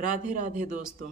राधे राधे दोस्तों।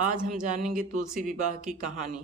आज हम जानेंगे तुलसी विवाह की कहानी।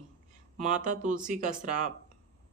माता तुलसी का श्राप,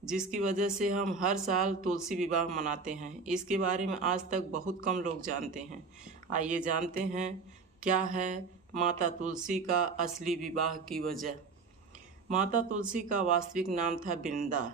जिसकी वजह से हम हर साल तुलसी विवाह मनाते हैं। इसके बारे में आज तक बहुत कम लोग जानते हैं। आइए जानते हैं क्या है माता तुलसी का असली विवाह की वजह। माता तुलसी का वास्तविक नाम था वृंदा।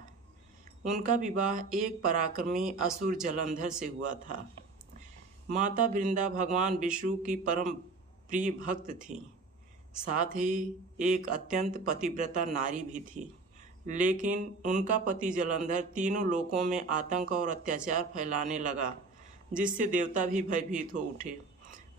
उनका विवाह एक पराक्रमी असुर जलंधर से हुआ था। माता वृंदा भगवान विष्णु की परम प्रिय भक्त थी, साथ ही एक अत्यंत पतिव्रता नारी भी थी। लेकिन उनका पति जलंधर तीनों लोकों में आतंक और अत्याचार फैलाने लगा, जिससे देवता भी भयभीत हो उठे।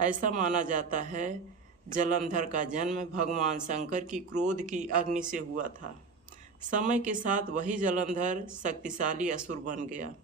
ऐसा माना जाता है जलंधर का जन्म भगवान शंकर की क्रोध की अग्नि से हुआ था। समय के साथ वही जलंधर शक्तिशाली असुर बन गया।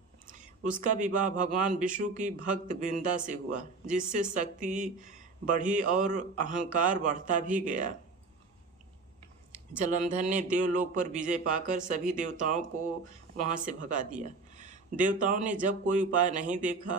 उसका विवाह भगवान विष्णु की भक्त वृंदा से हुआ, जिससे शक्ति बढ़ी और अहंकार बढ़ता भी गया। जलंधर ने देवलोक पर विजय पाकर सभी देवताओं को वहां से भगा दिया। देवताओं ने जब कोई उपाय नहीं देखा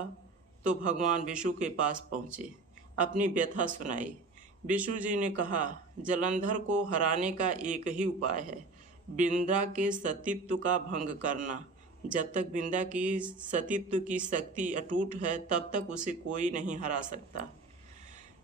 तो भगवान विष्णु के पास पहुँचे, अपनी व्यथा सुनाई। विष्णु जी ने कहा, जलंधर को हराने का एक ही उपाय है, वृंदा के सतीत्व का भंग करना। जब तक वृंदा की सतीत्व की शक्ति अटूट है, तब तक उसे कोई नहीं हरा सकता।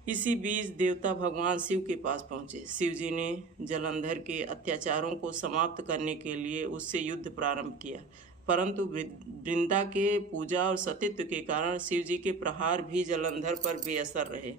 इसी बीच देवता भगवान शिव के पास पहुंचे। शिव जी ने जलंधर के अत्याचारों को समाप्त करने के लिए उससे युद्ध प्रारंभ किया, परंतु वृंदा के पूजा और सतीत्व के कारण शिव जी के प्रहार भी जलंधर पर बेअसर रहे।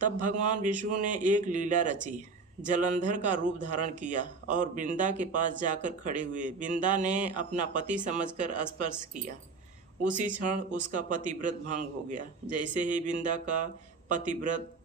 तब भगवान विष्णु ने एक लीला रची, जलंधर का रूप धारण किया और वृंदा के पास जाकर खड़े हुए। वृंदा ने अपना पति समझकर स्पर्श किया। उसी क्षण उसका पतिव्रत भंग हो गया। जैसे ही वृंदा का पतिव्रत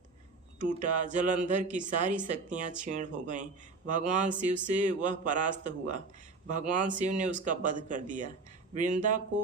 टूटा, जलंधर की सारी शक्तियां क्षीण हो गईं। भगवान शिव से वह परास्त हुआ। भगवान शिव ने उसका वध कर दिया। वृंदा को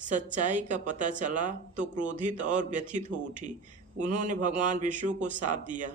सच्चाई का पता चला तो क्रोधित और व्यथित हो उठी। उन्होंने भगवान विष्णु को शाप दिया,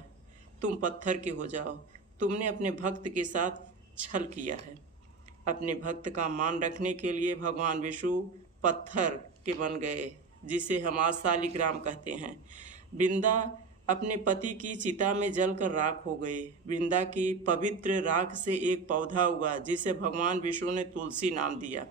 तुम पत्थर के हो जाओ, तुमने अपने भक्त के साथ छल किया है। अपने भक्त का मान रखने के लिए भगवान विष्णु पत्थर के बन गए, जिसे हम आज शालिग्राम कहते हैं। वृंदा अपने पति की चिता में जलकर राख हो गए। वृंदा की पवित्र राख से एक पौधा हुआ, जिसे भगवान विष्णु ने तुलसी नाम दिया।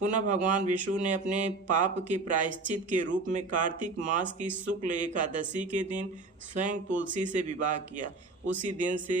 पुनः भगवान विष्णु ने अपने पाप के प्रायश्चित के रूप में कार्तिक मास की शुक्ल एकादशी के दिन स्वयं तुलसी से विवाह किया। उसी दिन से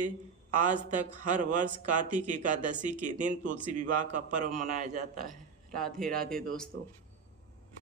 आज तक हर वर्ष कार्तिक एकादशी के दिन तुलसी विवाह का पर्व मनाया जाता है। राधे राधे दोस्तों।